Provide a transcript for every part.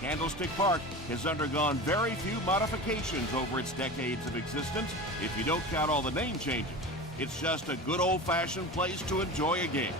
Candlestick Park has undergone very few modifications over its decades of existence, if you don't count all the name changes. It's just a good old-fashioned place to enjoy a game.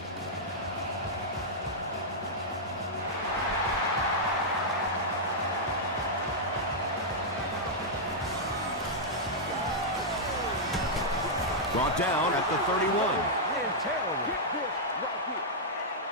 Brought down at the 31.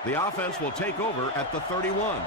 The offense will take over at the 31.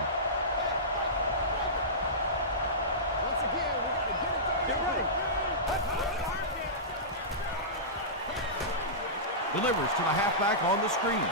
Delivers to the halfback on the screen.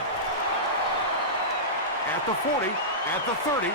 At the 40, at the 30.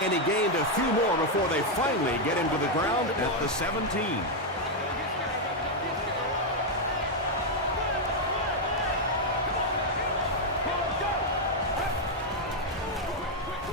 And he gained a few more before they finally get him to the ground at the 17.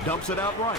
Dumps it out right.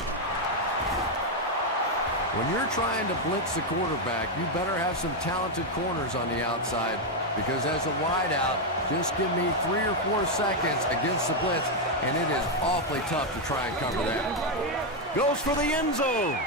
When you're trying to blitz the quarterback, you better have some talented corners on the outside, because as a wideout, just give me 3 or 4 seconds against the blitz, and it is awfully tough to try and cover that. Goes for the end zone.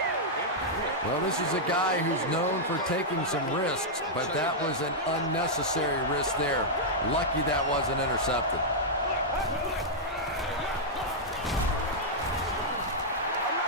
Well, this is a guy who's known for taking some risks, but that was an unnecessary risk there. Lucky that wasn't intercepted.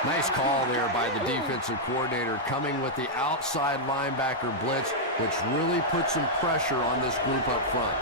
Nice call there by the defensive coordinator, coming with the outside linebacker blitz, which really put some pressure on this group up front.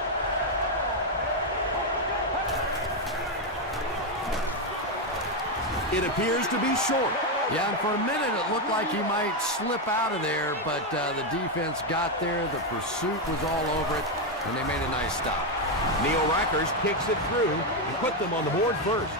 It appears to be short. Yeah, and for a minute it looked like he might slip out of there, but the defense got there, the pursuit was all over it, and they made a nice stop. Neil Rackers kicks it through and put them on the board first.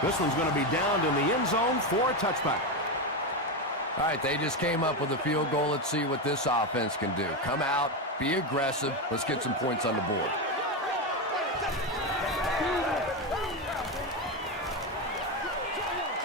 This one's going to be downed in the end zone for a touchback. All right, they just came up with a field goal. Let's see what this offense can do. Come out, be aggressive. Let's get some points on the board.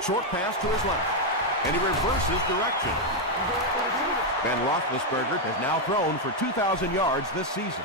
Short pass to his left, and he reverses direction. Ben Roethlisberger has now thrown for 2,000 yards this season.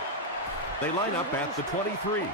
They line up at the 23.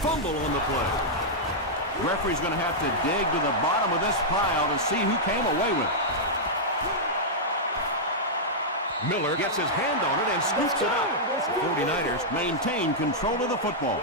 Fumble on the play. The referee's going to have to dig to the bottom of this pile to see who came away with it. Miller gets his hand on it and scoops it up. The 49ers maintain control of the football.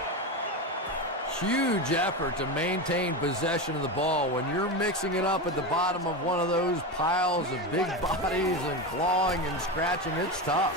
Huge effort to maintain possession of the ball. When you're mixing it up at the bottom of one of those piles of big bodies and clawing and scratching, it's tough.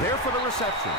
There for the reception.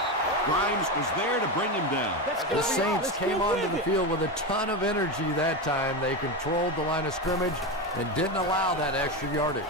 Grimes was there to bring him down. The Saints came onto the field with a ton of energy that time. They controlled the line of scrimmage and didn't allow that extra yardage.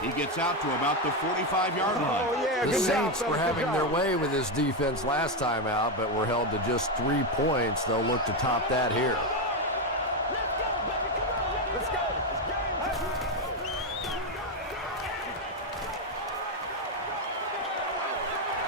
He gets out to about the 45-yard line. The Saints were having their way with this defense last time out, but were held to just 3 points. They'll look to top that here.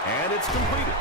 And it's completed.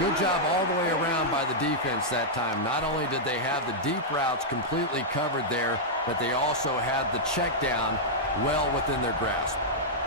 Good job all the way around by the defense that time. Not only did they have the deep routes completely covered there, but they also had the check down well within their grasp.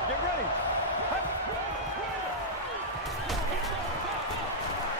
Get ready.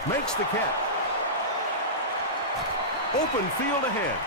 Makes the catch. Open field ahead.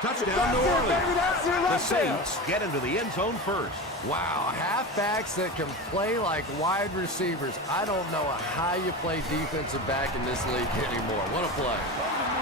Touchdown, New Orleans. The Saints get into the end zone first. Wow, halfbacks that can play like wide receivers. I don't know how you play defensive back in this league anymore. What a play.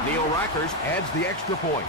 Neil Rackers adds the extra point.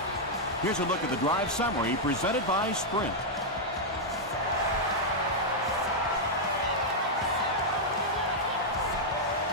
Here's a look at the drive summary presented by Sprint.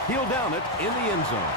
He'll down it in the end zone.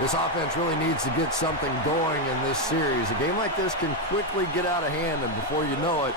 This offense really needs to get something going in this series. A game like this can quickly get out of hand, and before you know it,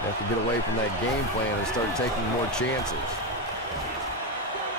you have to get away from that game plan and start taking more chances.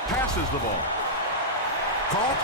Passes the ball. Caught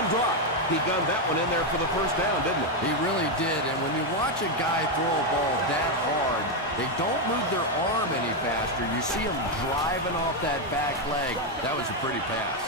and dropped. He gunned that one in there for the first down, didn't he? He really did, and when you watch a guy throw a ball that hard, they don't move their arm any faster. You see him driving off that back leg. That was a pretty pass.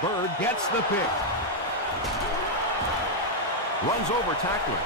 Bird gets the pick. Runs over tackler.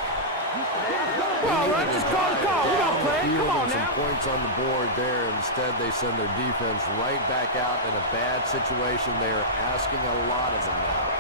Well, let's just call the call. We don't play. Come on now. Some points on the board there. Instead, they send their defense right back out in a bad situation. They are asking a lot of them now.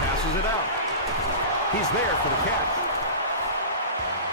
Passes it out. He's there for the catch.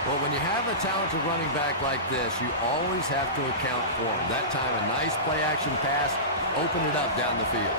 Well, when you have a talented running back like this, you always have to account for him. That time, a nice play-action pass opened it up down the field.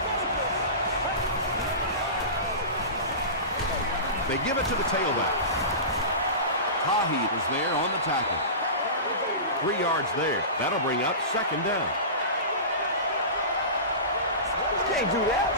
They give it to the tailback. Tahi is there on the tackle. 3 yards there. That'll bring up second down. Can't do that.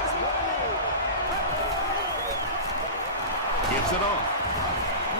Gives it off.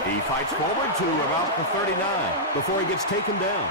He fights forward to about the 39 before he gets taken down.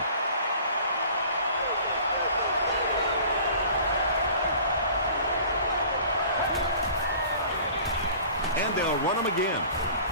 And they'll run him again.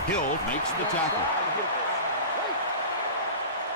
Hill makes the tackle.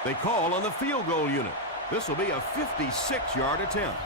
They call on the field goal unit. This will be a 56-yard attempt.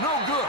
No good.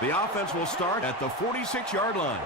The offense will start at the 46-yard line.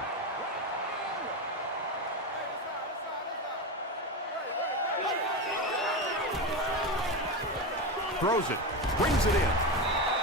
Throws it. Brings it in.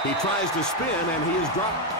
He tries to spin, and he is dropped.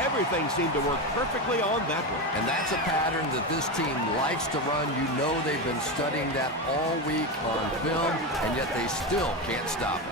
Everything seemed to work perfectly on that one. And that's a pattern that this team likes to run. You know they've been studying that all week on film, and yet they still can't stop it.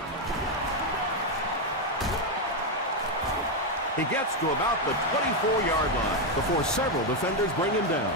He gets to about the 24-yard line before several defenders bring him down.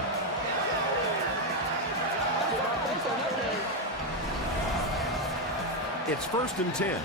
It's 1st and 10.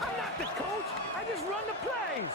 I'm not the coach. I just run the plays.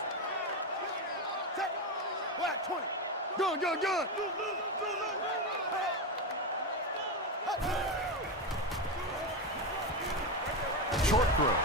Black 20. Good, good, good. Short throw.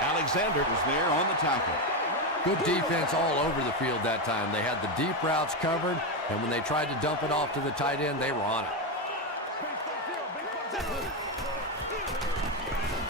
Alexander was there on the tackle. Good defense all over the field that time. They had the deep routes covered, and when they tried to dump it off to the tight end, they were on it.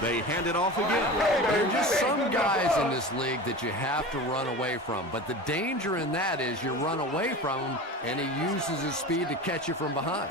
They hand it off again. There are just some guys in this league that you have to run away from, but the danger in that is you run away from him, and he uses his speed to catch you from behind.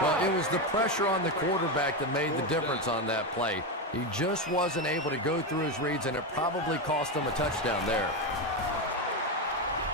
Well, it was the pressure on the quarterback that made the difference on that play. He just wasn't able to go through his reads, and it probably cost him a touchdown there.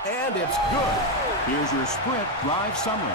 And it's good. Here's your sprint drive summary.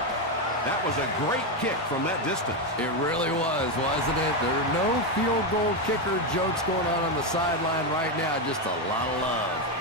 That was a great kick from that distance. It really was, wasn't it? There are no field goal kicker jokes going on the sideline right now. Just a lot of love.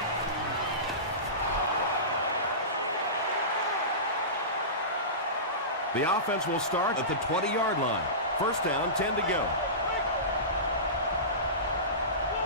The offense will start at the 20-yard line. First down, 10 to go.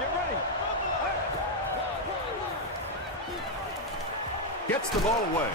Get ready. Gets the ball away.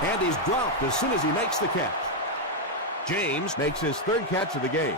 And he's dropped as soon as he makes the catch. James makes his 3rd catch of the game.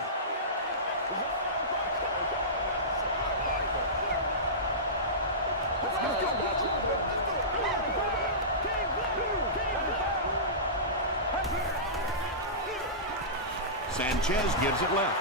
Sanchez gives it left.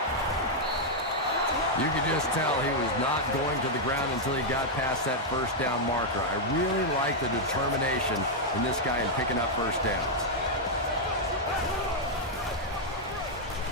You could just tell he was not going to the ground until he got past that first down marker. I really like the determination in this guy in picking up first downs.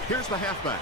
Here's the halfback.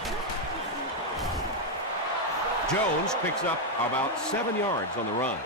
Jones picks up about 7 yards on the run.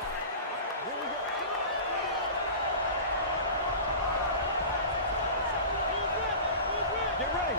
Get ready.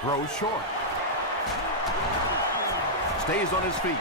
Throws short. Stays on his feet.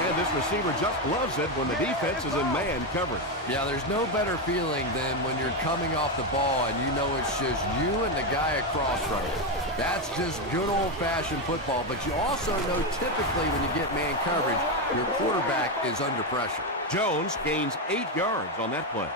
And this receiver just loves it when the defense is in man coverage. Yeah, there's no better feeling than when you're coming off the ball and you know it's just you and the guy across from you. That's just good old-fashioned football, but you also know typically when you get man coverage, your quarterback is under pressure. Jones gains 8 yards on that play.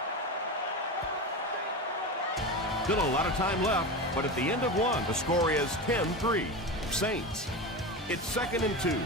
Still a lot of time left, but at the end of one, the score is 10-3. Saints. It's 2nd and 2.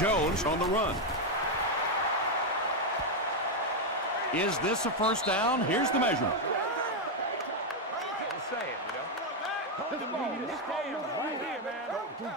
Jones on the run. Is this a first down? Here's the measurement.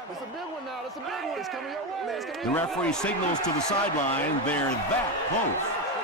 It's a big one now. It's a big one. It's coming your way. It's coming The referee signals to the sideline. They're that close.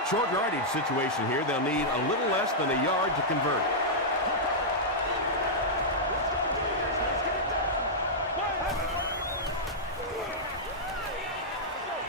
Short yardage situation here. They'll need a little less than a yard to convert.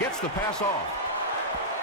Gets the pass off.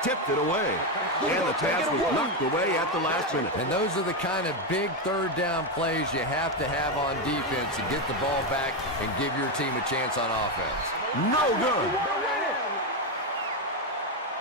Tipped it away. And the pass was knocked away at the last minute. And those are the kind of big third down plays you have to have on defense to get the ball back and give your team a chance on offense. No good.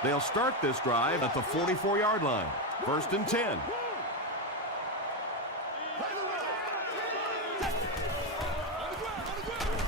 They'll start this drive at the 44-yard line. 1st and 10.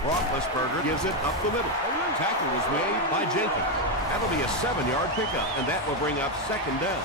Roethlisberger gives it up the middle. Tackle was made by Jenkins. That'll be a 7-yard pickup, and that will bring up 2nd down.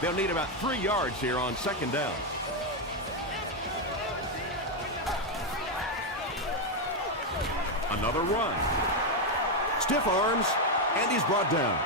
They'll need about 3 yards here on 2nd down. Another run. Stiff arms, and he's brought down.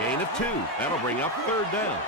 Gain of 2. That'll bring up 3rd down.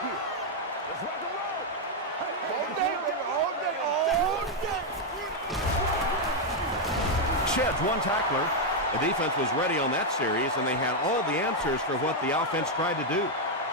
Sheds one tackler. The defense was ready on that series, and they had all the answers for what the offense tried to do.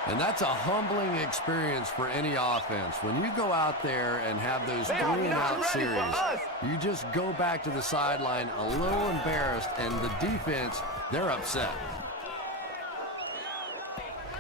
And that's a humbling experience for any offense. When you go out there and have those 3-and-out series, you just go back to the sideline a little embarrassed, and the defense, they're upset.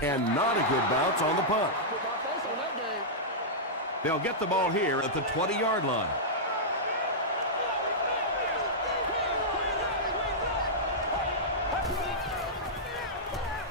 And not a good bounce on the punt. They'll get the ball here at the 20-yard line.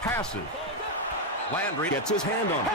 Passes. Landry gets his hand on it.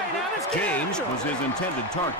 James was his intended target.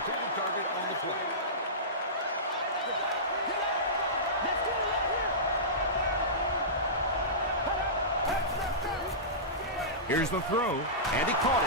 Here's the throw, and he caught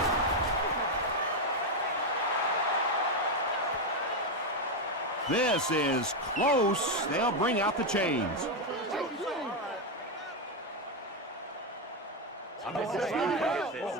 it. This is close. They'll bring out the chains.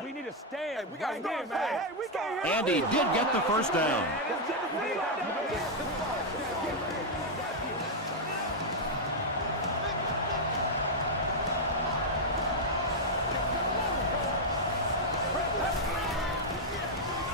We need to stand. We got to stand, man. And he did get the first down.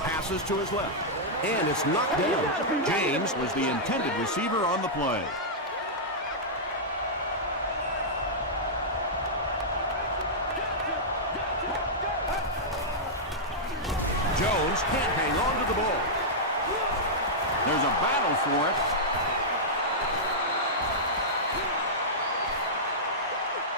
Passes to his left. And it's knocked down. James was the intended receiver on the play. Jones can't hang on to the ball. There's a battle for it.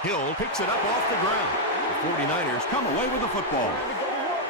Hill picks it up off the ground. The 49ers come away with the football.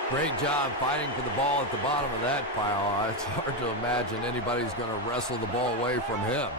Great job fighting for the ball at the bottom of that pile. It's hard to imagine anybody's going to wrestle the ball away from him.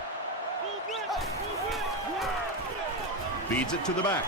Feeds it to the back.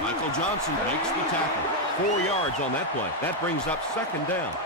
Michael Johnson makes the tackle. 4 yards on that play. That brings up 2nd down.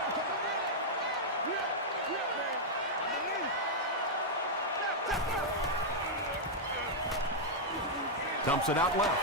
Dumps it out left.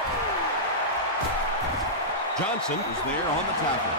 Johnson is there on the tackle.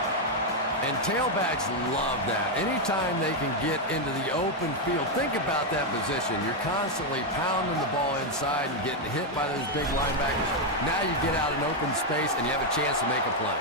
And tailbacks love that. Anytime they can get into the open field, think about that position. You're constantly pounding the ball inside and getting hit by those big linebackers. Now you get out in open space and you have a chance to make a play.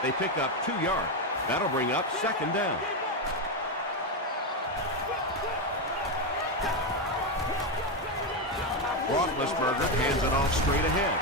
They pick up 2 yards. That'll bring up 2nd down. Roethlisberger hands it off straight ahead.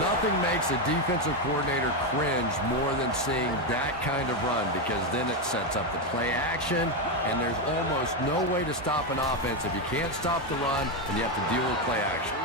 Nothing makes a defensive coordinator cringe more than seeing that kind of run, because then it sets up the play action, and there's almost no way to stop an offense if you can't stop the run and you have to deal with play action.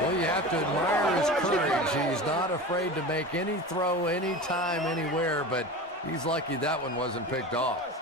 Well, you have to admire his courage. He's not afraid to make any throw, anytime, anywhere, but he's lucky that one wasn't picked off.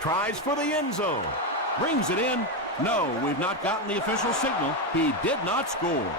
Tries for the end zone. Brings it in. No, we've not gotten the official signal. He did not score.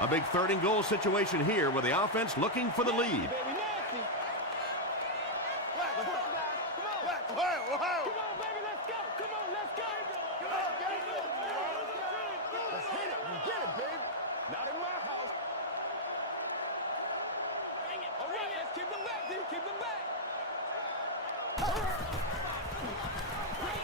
A big 3rd and goal situation here with the offense looking for the lead.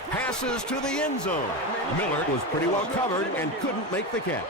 Passes to the end zone. Miller was pretty well covered and couldn't make the catch.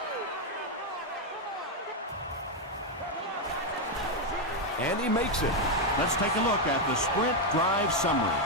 And he makes it. Let's take a look at the sprint drive summary.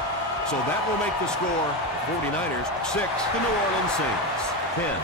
So that will make the score 49ers 6, the New Orleans Saints 10.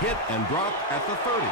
Hit and drop at the 30.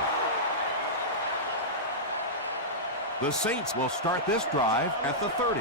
The Saints will start this drive at the 30.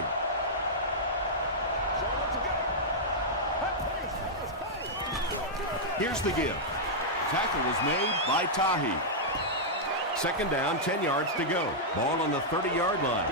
Here's the give. Tackle was made by Tahi. 2nd down, 10 yards to go. Ball on the 30-yard line.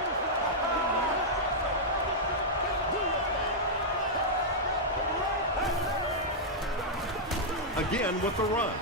Again with the run.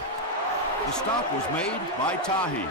The stop was made by Tahi.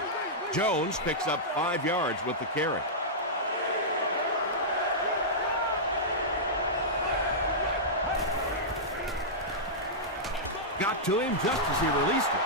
Jones picks up 5 yards with the carry. Got to him just as he released it.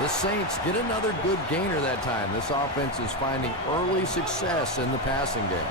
The Saints get another good gainer that time. This offense is finding early success in the passing game.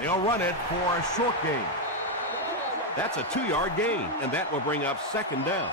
They'll run it for a short gain. That's a 2-yard gain, and that will bring up 2nd down.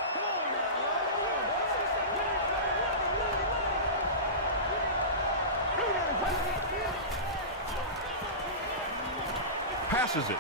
Passes it.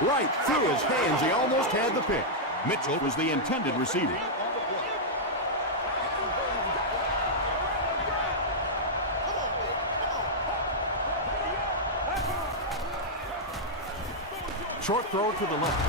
Right through his hands. He almost had the pick. Mitchell was the intended receiver. Short throw to the left.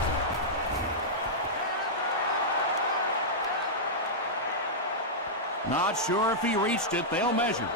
Not sure if he reached it. They'll measure.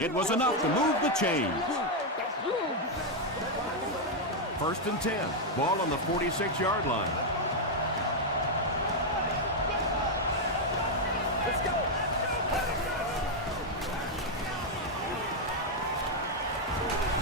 It was enough to move the chains. 1st and 10. Ball on the 46-yard line.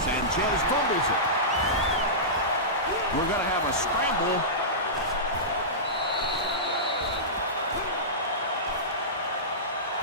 Sanchez fumbles it. We're going to have a scramble.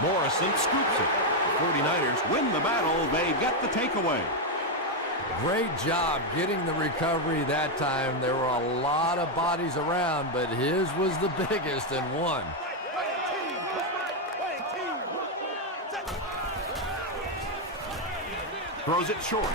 Morrison scoops it. The 49ers win the battle. They get the takeaway. Great job getting the recovery that time. There were a lot of bodies around, but his was the biggest and won. Throws it short.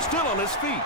Still on his feet.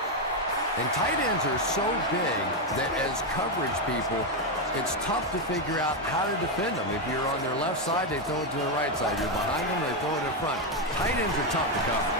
And tight ends are so big that as coverage people, it's tough to figure out how to defend them. If you're on their left side, they throw it to the right side. You're behind them, they throw it in front. Tight ends are tough to cover.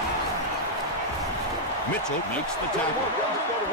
Mitchell makes the tackle.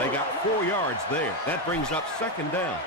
They got 4 yards there. That brings up 2nd down.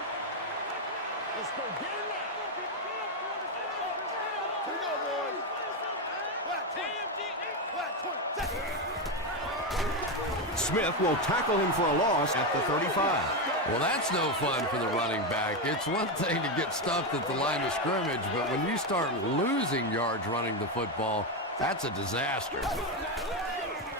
Smith will tackle him for a loss at the 35. Well, that's no fun for the running back. It's one thing to get stuffed at the line of scrimmage, but when you start losing yards running the football, that's a disaster.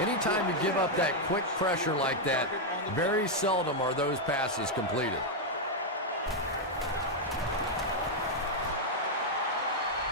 Anytime you give up that quick pressure like that, very seldom are those passes completed.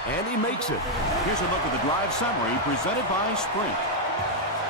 And he makes it. Here's a look at the drive summary presented by Sprint.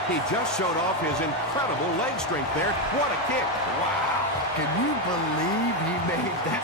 He just showed off his incredible leg strength there. What a kick. Wow. Can you believe he made that?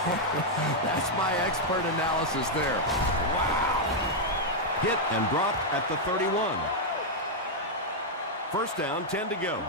That's my expert analysis there. Wow. Hit and drop at the 31. 1st down, 10 to go.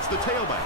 It's the tailback.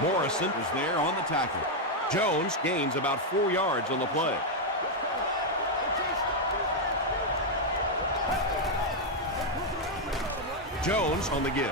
Morrison is there on the tackle. Jones gains about 4 yards on the play. Jones on the give.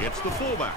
It's the fullback.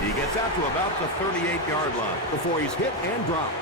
He gets out to about the 38-yard line before he's hit and dropped.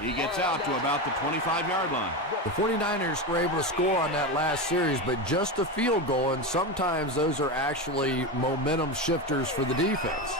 He gets out to about the 25-yard line. The 49ers were able to score on that last series, but just a field goal, and sometimes those are actually momentum shifters for the defense.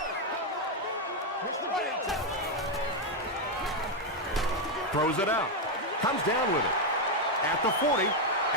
Throws it out. Comes down with it. At the 40,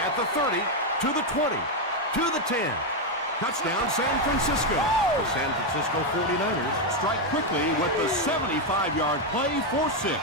at the 30, to the 20, to the 10. Touchdown, San Francisco. The San Francisco 49ers strike quickly with the 75-yard play for 6.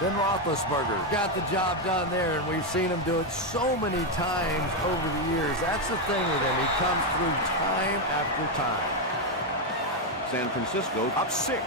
Ben Roethlisberger got the job done there, and we've seen him do it so many times over the years. That's the thing with him. He comes through time after time. San Francisco up 6.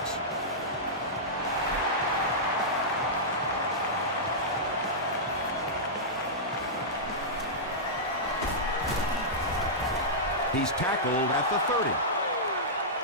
He's tackled at the 30.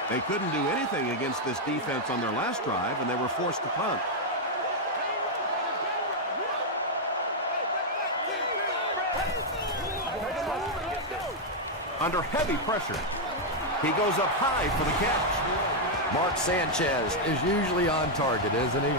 They couldn't do anything against this defense on their last drive, and they were forced to punt. Under heavy pressure, he goes up high for the catch. Mark Sanchez is usually on target, isn't he?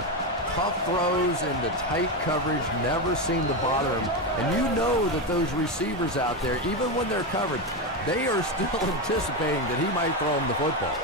Tough throws into tight coverage never seem to bother him. And you know that those receivers out there, even when they're covered, they are still anticipating that he might throw him the football.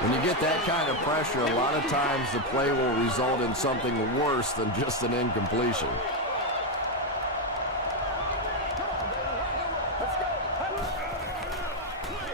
When you get that kind of pressure, a lot of times the play will result in something worse than just an incompletion.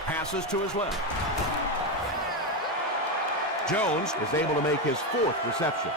Passes to his left. Jones is able to make his 4th reception.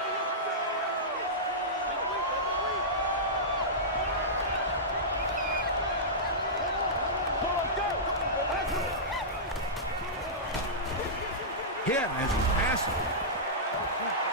Hit as he's passing.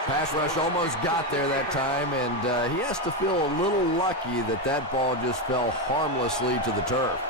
Pass rush almost got there that time, and he has to feel a little lucky that that ball just fell harmlessly to the turf.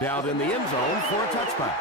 Down in the end zone for a touchback.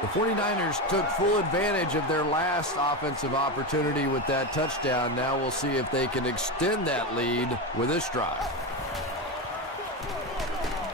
The 49ers took full advantage of their last offensive opportunity with that touchdown. Now we'll see if they can extend that lead with this drive.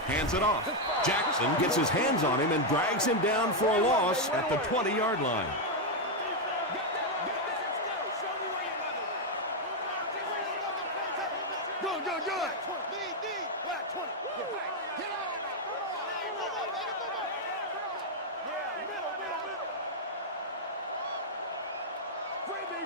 Hands it off. Jackson gets his hands on him and drags him down for a loss at the 20-yard line.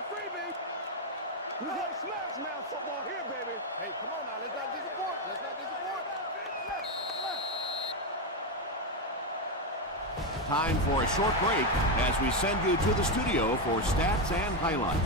Freebie! We play smash mouth football here, baby. Hey, come on now. Let's not disappoint. Let's not disappoint. Time for a short break as we send you to the studio for stats and highlights.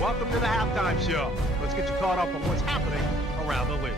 Welcome to the halftime show. Let's get you caught up on what's happening around the league.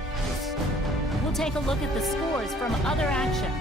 We'll take a look at the scores from other action.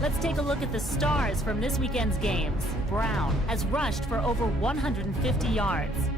Let's take a look at the stars from this weekend's games. Brown has rushed for over 150 yards.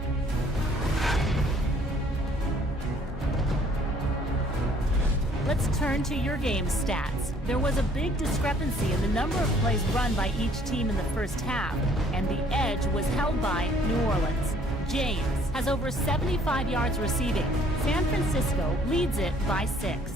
Let's turn to your game stats. There was a big discrepancy in the number of plays run by each team in the first half, and the edge was held by New Orleans. James has over 75 yards receiving. San Francisco leads it by 6.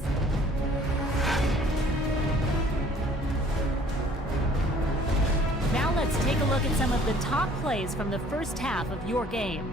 Now let's take a look at some of the top plays from the first half of your game.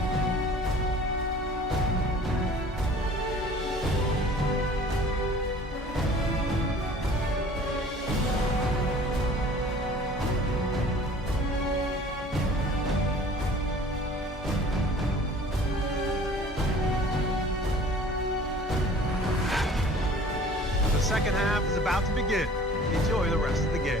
second half is about to begin. Enjoy the rest of the game.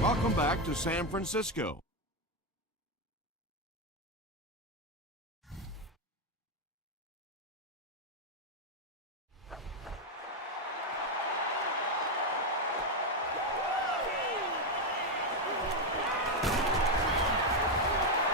Welcome back to San Francisco.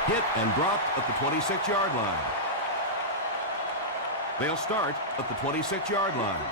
Hit and dropped at the 26-yard line. They'll start at the 26-yard line.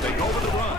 They go with the run.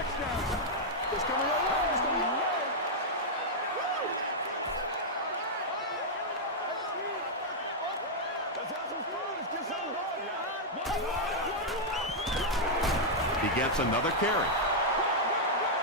He gets another carry.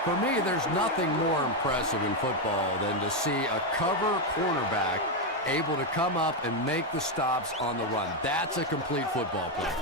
For me, there's nothing more impressive in football than to see a cover cornerback able to come up and make the stops on the run. That's a complete football play.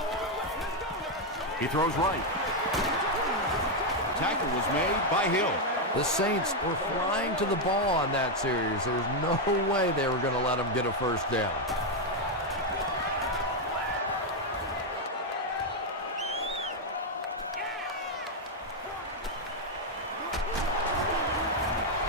He throws right. Tackle was made by Hill. The Saints were flying to the ball on that series. There's no way they were going to let them get a first down.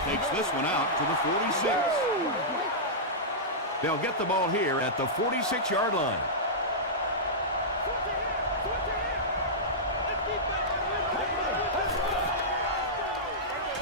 Takes this one out to the 46. They'll get the ball here at the 46-yard line.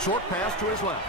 Short pass to his left.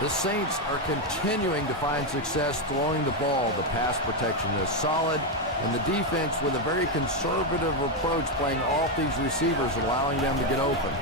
The Saints are continuing to find success throwing the ball. The pass protection is solid, and the defense with a very conservative approach playing off these receivers, allowing them to get open.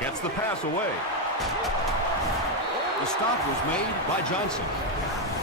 Gets the pass away. The stop was made by Johnson.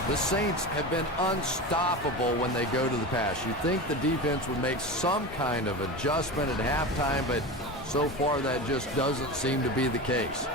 The Saints have been unstoppable when they go to the pass. You'd think the defense would make some kind of adjustment at halftime, but so far that just doesn't seem to be the case.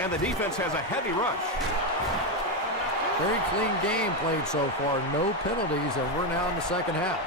And the defense has a heavy rush. Very clean game played so far. No penalties, and we're now in the second half.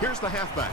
Here's the halfback.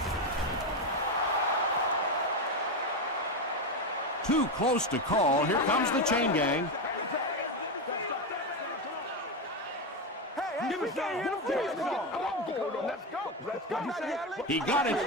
Too close to call. Here comes the chain gang. He got it.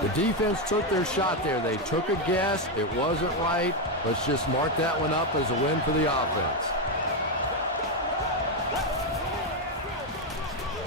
The defense took their shot there. They took a guess. It wasn't right. Let's just mark that one up as a win for the offense.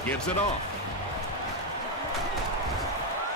Gives it off.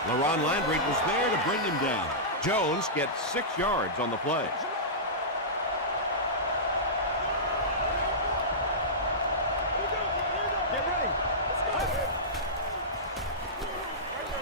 LaRon Landry was there to bring him down. Jones gets 6 yards on the play.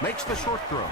Makes the short throw.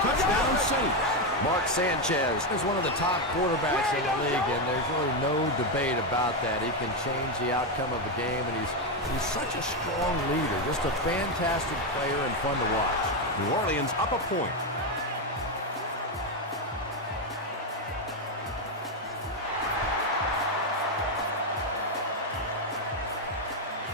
Touchdown Saints. Mark Sanchez is one of the top quarterbacks in the league, and there's really no debate about that. He can change the outcome of a game, and he's such a strong leader. Just a fantastic player and fun to watch. New Orleans up a point.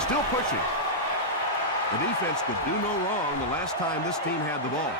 Still pushing. The defense could do no wrong the last time this team had the ball.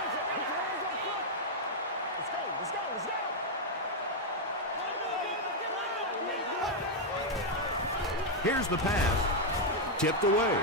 Here's the pass. Tipped away.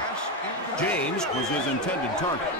James was his intended target.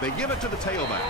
They give it to the tailback.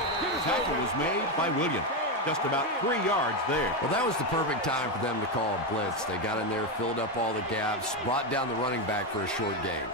Tackle was made by Williams. Just about 3 yards there. Well, that was the perfect time for them to call a blitz. They got in there, filled up all the gaps, brought down the running back for a short gain.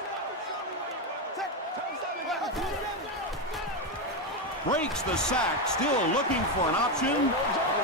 Breaks the sack, still looking for an option.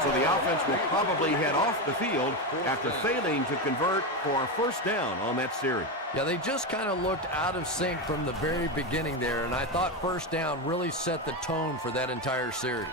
So the offense will probably head off the field after failing to convert for a first down on that series. Yeah, they just kind of looked out of sync from the very beginning there, and I thought first down really set the tone for that entire series.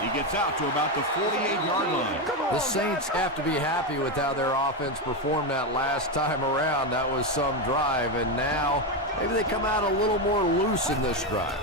He gets out to about the 48-yard line. The Saints have to be happy with how their offense performed that last time around. That was some drive, and now maybe they come out a little more loose in this drive.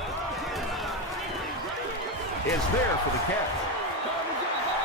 Is there for the catch.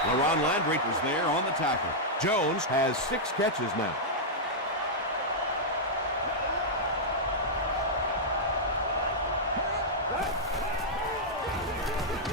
LaRon Landry was there on the tackle. Jones has 6 catches now.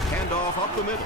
Handoff up the middle,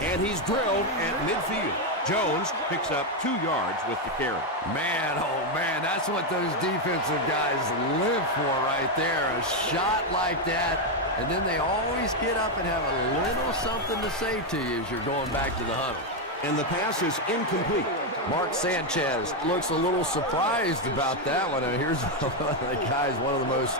and he's drilled at midfield. Jones picks up 2 yards with the carry. Man, oh man, that's what those defensive guys live for right there. A shot like that, and then they always get up and have a little something to say to you as you're going back to the huddle. And the pass is incomplete. Mark Sanchez looks a little surprised about that one. And here's one of the guys, one of the most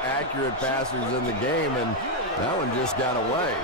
accurate passers in the game, and that one just got away.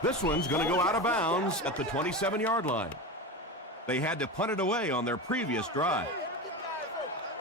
This one's going to go out of bounds at the 27-yard line. They had to punt it away on their previous drive.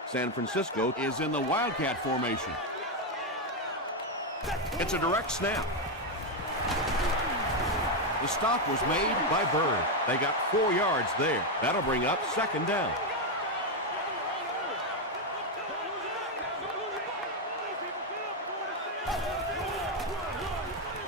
San Francisco is in the Wildcat formation. It's a direct snap. The stop was made by Bird. They got 4 yards there. That'll bring up 2nd down.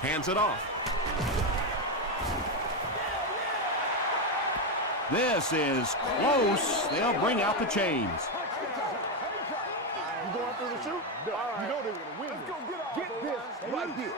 Hands it off. This is close. They'll bring out the chains. You going through the shoot? You know they're going to win. Get this right here.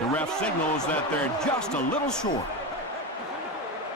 The ref signals that they're just a little short.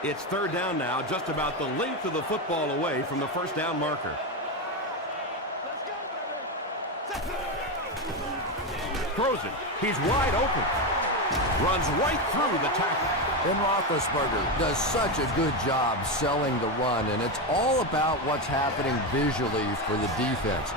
It's 3rd down now, just about the length of the football away from the 1st down marker. Throws it. He's wide open. Runs right through the tackle. Ben Roethlisberger does such a good job selling the run, and it's all about what's happening visually for the defense.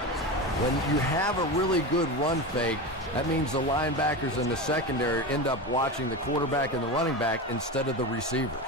When you have a really good run fake, that means the linebackers in the secondary end up watching the quarterback and the running back instead of the receivers.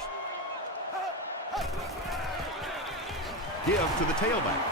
Give to the tailback.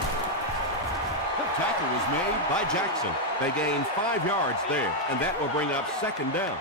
The tackle was made by Jackson. They gain 5 yards there, and that will bring up 2nd down.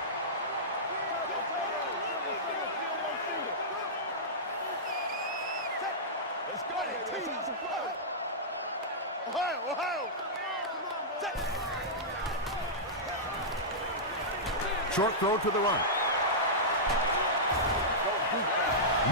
Short throw to the right.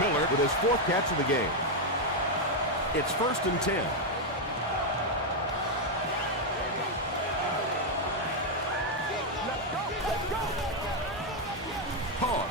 Miller with his 4th catch of the game. It's 1st and 10. Pause.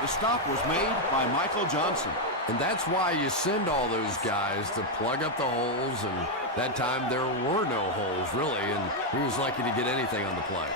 The stop was made by Michael Johnson. And that's why you send all those guys to plug up the holes, and that time there were no holes, really, and he was lucky to get anything on the play.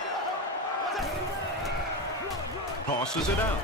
Tosses it out.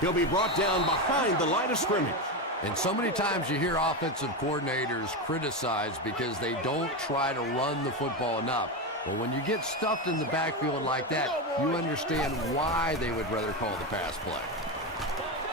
He'll be brought down behind the line of scrimmage. And so many times you hear offensive coordinators criticized because they don't try to run the football enough. But when you get stuffed in the backfield like that, you understand why they would rather call the pass play.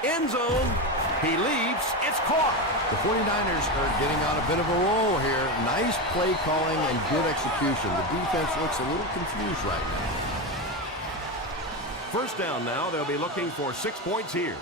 End zone. He leaps. It's caught. The 49ers are getting on a bit of a roll here. Nice play calling and good execution. The defense looks a little confused right now. 1st down now. They'll be looking for 6 points here.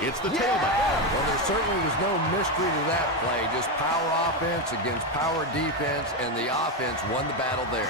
It's the tailback. Well, there certainly was no mystery to that play. Just power offense against power defense, and the offense won the battle there.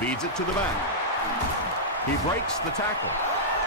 Feeds it to the back. He breaks the tackle.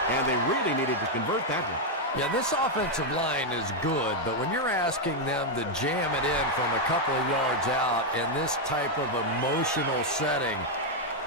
And they really needed to convert that one. Yeah, this offensive line is good, but when you're asking them to jam it in from a couple of yards out in this type of emotional setting,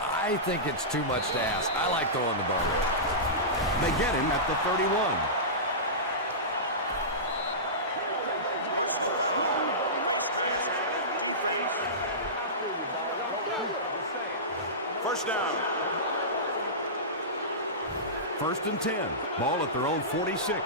I think it's too much to ask. I like throwing the ball. They get him at the 31. First down. 1st and 10. Ball at their own 46.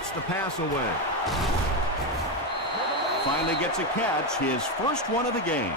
Gets the pass away. Finally gets a catch, his first one of the game.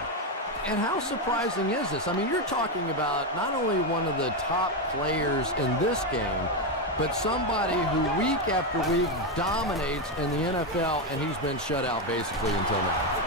And how surprising is this? I mean, you're talking about not only one of the top players in this game, but somebody who week after week dominates in the NFL, and he's been shut out basically until now.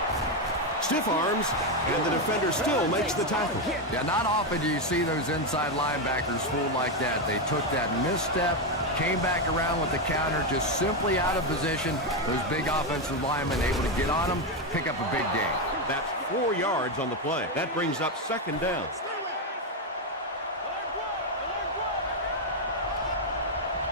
Stiff arms, and the defender still makes the tackle. Yeah, not often do you see those inside linebackers fooled like that. They took that misstep, came back around with the counter, just simply out of position. Those big offensive linemen able to get on them, pick up a big gain. That's 4 yards on the play. That brings up second down.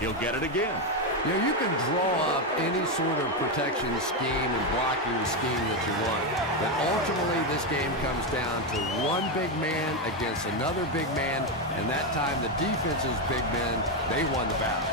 He'll get it again. You know, you can draw up any sort of protection scheme and blocking scheme that you want. But ultimately, this game comes down to one big man against another big man, and that time the defense's big men, they won the battle.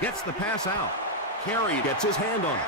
Gets the pass out. Carey gets his hand on it.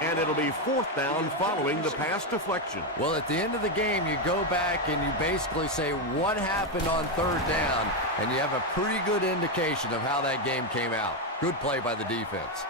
And it'll be 4th down following the pass deflection. Well, at the end of the game, you go back and you basically say what happened on 3rd down, and you have a pretty good indication of how that game came out. Good play by the defense.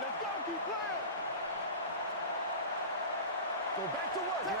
Let's go, keep playing. Go back to work, man.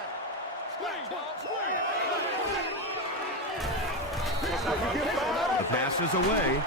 The pass is away.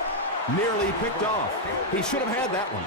Nearly picked off. He should have had that one.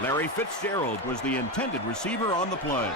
Larry Fitzgerald was the intended receiver on the play.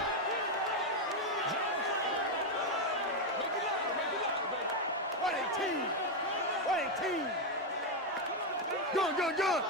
Good.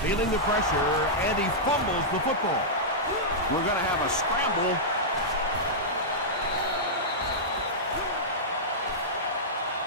Feeling the pressure, and he fumbles the football. We're going to have a scramble.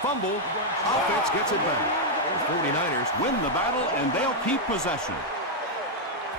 Fumble. Offense gets it back. The 49ers win the battle, and they'll keep possession.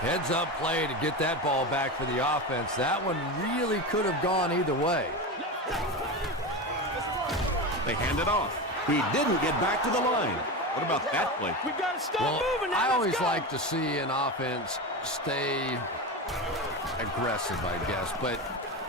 Heads up play to get that ball back for the offense. That one really could have gone either way. They hand it off. He didn't get back to the line. What about that play? We got to stop Well, moving now. I always Let's go. like to see an offense stay aggressive, I guess. But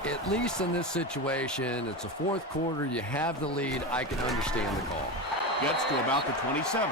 at least in this situation, it's a 4th quarter. You have the lead. I can understand the call. Gets to about the 27.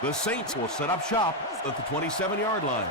The Saints will set up shop at the 27-yard line.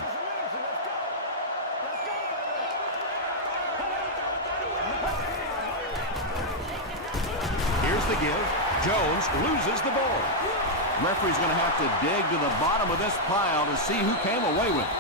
Here's the give. Jones loses the ball. Referee's going to have to dig to the bottom of this pile to see who came away with it.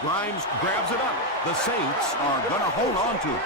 Grimes grabs it up. The Saints are going to hold on to it.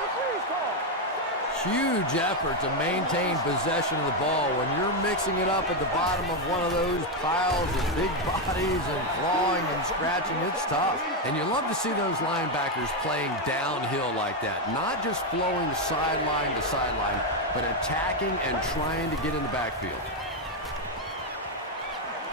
Huge effort to maintain possession of the ball. When you're mixing it up at the bottom of one of those piles of big bodies and clawing and scratching, it's tough. And you love to see those linebackers playing downhill like that. Not just flowing sideline to sideline, but attacking and trying to get in the backfield.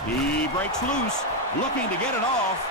He breaks loose, looking to get it off.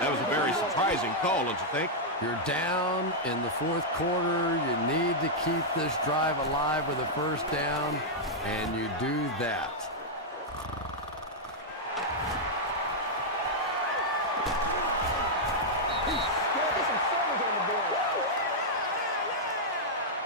That was a very surprising call, don't you think? You're down in the 4th quarter. You need to keep this drive alive with a 1st down, and you do that.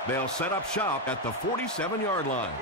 They'll set up shop at the 47-yard line.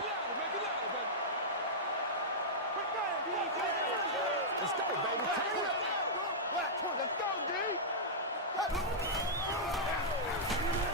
Let's go, baby. Let's go, D.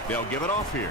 They'll give it off here.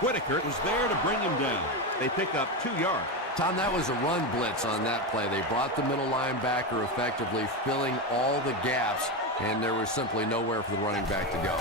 Whitaker was there to bring him down. They pick up 2 yards. Tom, that was a run blitz on that play. They brought the middle linebacker effectively, filling all the gaps, and there was simply nowhere for the running back to go.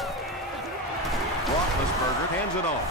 Roethlisberger hands it off.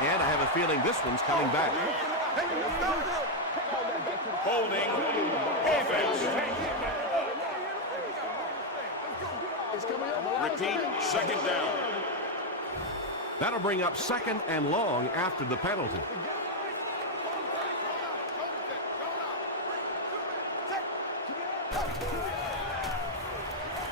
And I have a feeling this one's coming back. Holding. Defense. Repeat. 2nd down. That'll bring up 2nd and long after the penalty.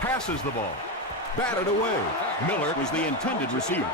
Passes the ball. Batted away. Miller was the intended receiver.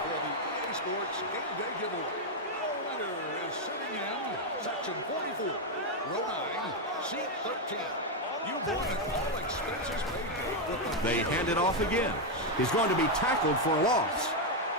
Sports Game Day Giveaway. Our winner is sitting in section 44, row 9, seat 13. You wanted all expenses paid for. They hand it off again. He's going to be tackled for a loss.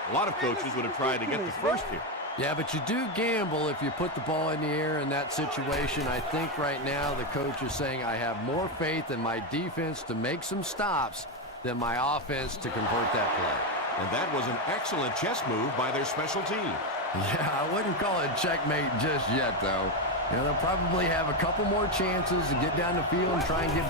A lot of coaches would have tried to get the first here. Yeah, but you do gamble if you put the ball in the air in that situation. I think right now the coach is saying I have more faith in my defense to make some stops than my offense to convert that play. And that was an excellent chess move by their special team. Yeah, I wouldn't call it checkmate just yet, though. You know, they'll probably have a couple more chances to get down the field and try and get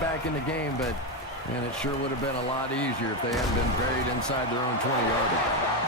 back in the game, but, man, it sure would have been a lot easier if they hadn't been buried inside their own 20-yard line.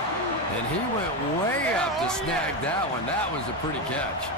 And he went way up to snag that one. That was a pretty catch.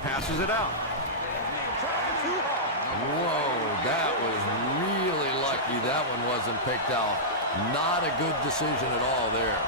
Passes it out. Whoa, that was really lucky that one wasn't picked off. Not a good decision at all there.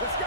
Let's go.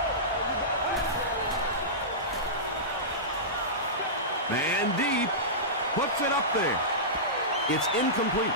Man deep. Puts it up there. It's incomplete.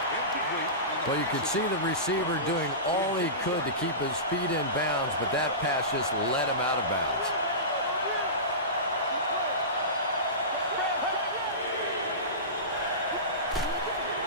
Well, you could see the receiver doing all he could to keep his feet in bounds, but that pass just let him out of bounds.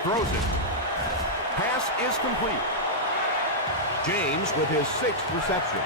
Throws it. Pass is complete. James with his 6th reception.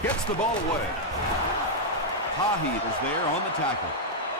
Gets the ball away. Tahi is there on the tackle.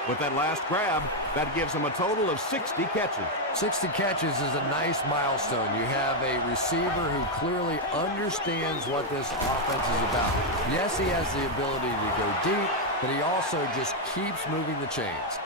With that last grab, that gives him a total of 60 catches. 60 catches is a nice milestone. You have a receiver who clearly understands what this offense is about. Yes, he has the ability to go deep, but he also just keeps moving the chains.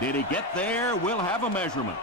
Did he get there? We'll have a measurement.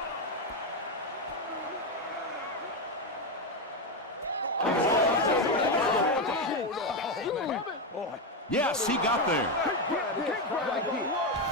Yes, he got there.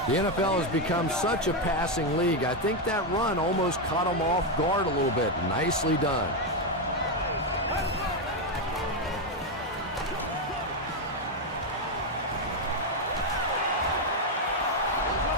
The NFL has become such a passing league. I think that run almost caught him off guard a little bit. Nicely done.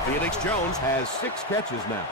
Felix Jones has 6 catches now.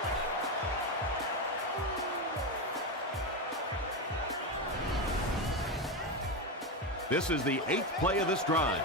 This is the 8th play of this drive.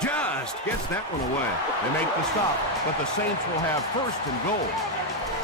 Just gets that one away. They make the stop, but the Saints will have 1st and goal.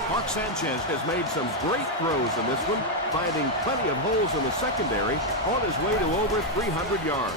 Mark Sanchez has made some great throws in this one, finding plenty of holes in the secondary on his way to over 300 yards.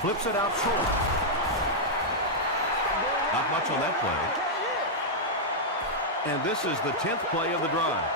Flips it out short. Not much on that play. And this is the 10th play of the drive.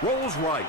Rolls right.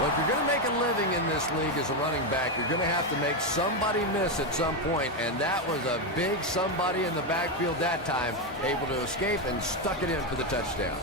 Well, if you're going to make a living in this league as a running back, you're going to have to make somebody miss at some point, and that was a big somebody in the backfield that time, able to escape and stuck it in for the touchdown.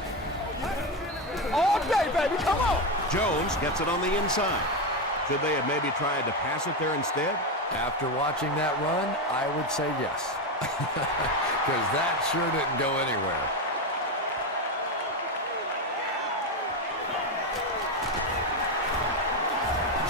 All day, baby, come on. Jones gets it on the inside. Should they have maybe tried to pass it there instead? After watching that run, I would say yes, because that sure didn't go anywhere.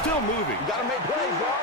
Still moving. You gotta make plays, y'all.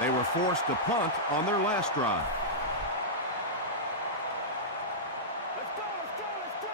They were forced to punt on their last drive. Let's go, let's go, let's go.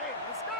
Hey, let's go.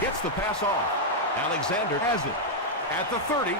Gets the pass off. Alexander has it. At the 30,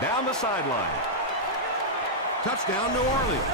down the sideline. Touchdown, New Orleans.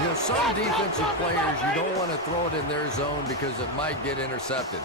You know, some defensive players, you don't want to throw it in their zone because it might get intercepted.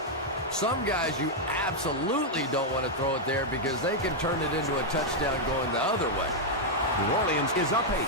Some guys, you absolutely don't want to throw it there because they can turn it into a touchdown going the other way. New Orleans is up 8.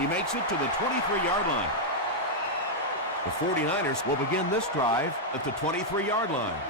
He makes it to the 23-yard line. The 49ers will begin this drive at the 23-yard line.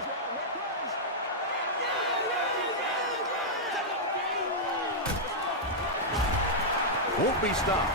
Won't be stopped.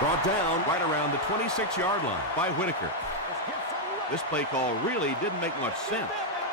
Brought down right around the 26-yard line by Whitaker. This play call really didn't make much sense.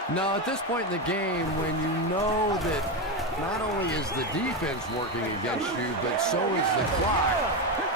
No, at this point in the game, when you know that not only is the defense working against you, but so is the clock,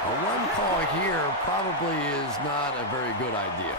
a run call here probably is not a very good idea.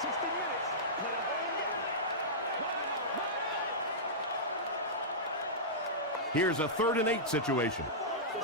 60 minutes. Play a whole game. Here's a 3rd and 8 situation.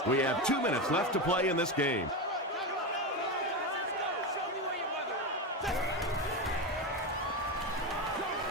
We have 2 minutes left to play in this game.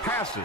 Passes.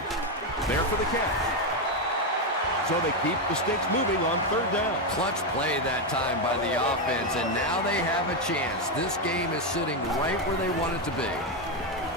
There for the catch. So they keep the sticks moving on 3rd down. Clutch play that time by the offense, and now they have a chance. This game is sitting right where they want it to be.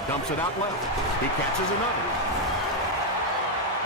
Dumps it out left. He catches another.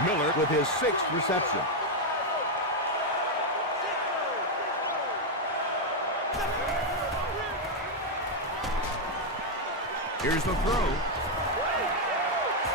Miller with his 6th reception. Here's the throw.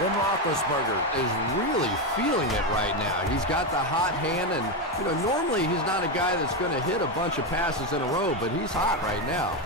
Ben Roethlisberger is really feeling it right now. He's got the hot hand, and normally he's not a guy that's going to hit a bunch of passes in a row, but he's hot right now.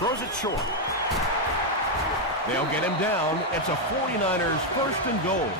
Throws it short. They'll get him down. It's a 49ers 1st and goal.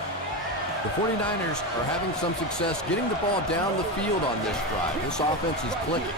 The 49ers are having some success getting the ball down the field on this drive. This offense is clicking.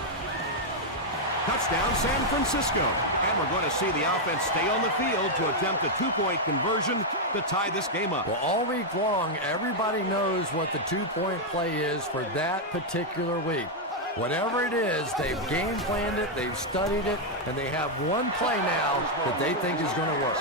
Touchdown, San Francisco. And we're going to see the offense stay on the field to attempt a 2-point conversion to tie this game up. Well, all week long, everybody knows what the 2-point play is for that particular week. Whatever it is, they've game planned it, they've studied it, and they have one play now that they think is going to work.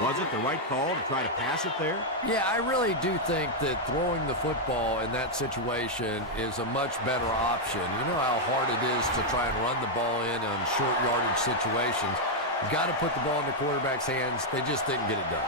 Was it the right call to try to pass it there? Yeah, I really do think that throwing the football in that situation is a much better option. You know how hard it is to try and run the ball in on short yardage situations. You've got to put the ball in the quarterback's hands. They just didn't get it done.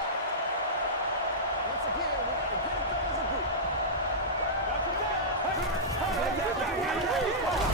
Once again, we got to get it done as a group.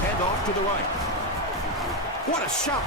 Hand off to the right. What a shot!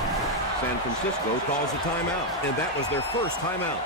San Francisco calls a timeout, and that was their first timeout.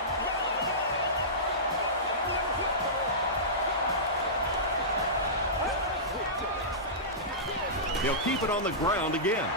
He'll keep it on the ground again.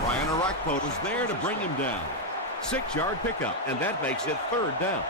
Brian Arakpo was there to bring him down. 6-yard pickup, and that makes it 3rd down.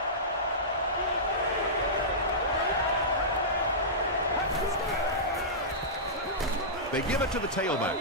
They give it to the tailback.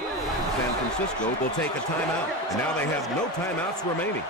San Francisco will take a timeout, and now they have no timeouts remaining.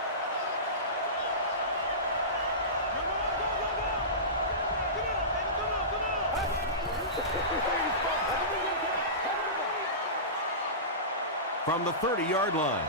From the 30-yard line.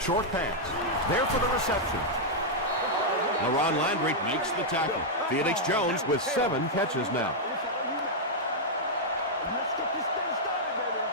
Short pass. There for the reception. LaRon Landry makes the tackle. Felix Jones with 7 catches now. Let's get this thing started, baby.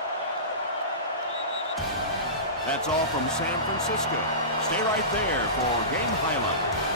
That's all from San Francisco. Stay right there for game highlights.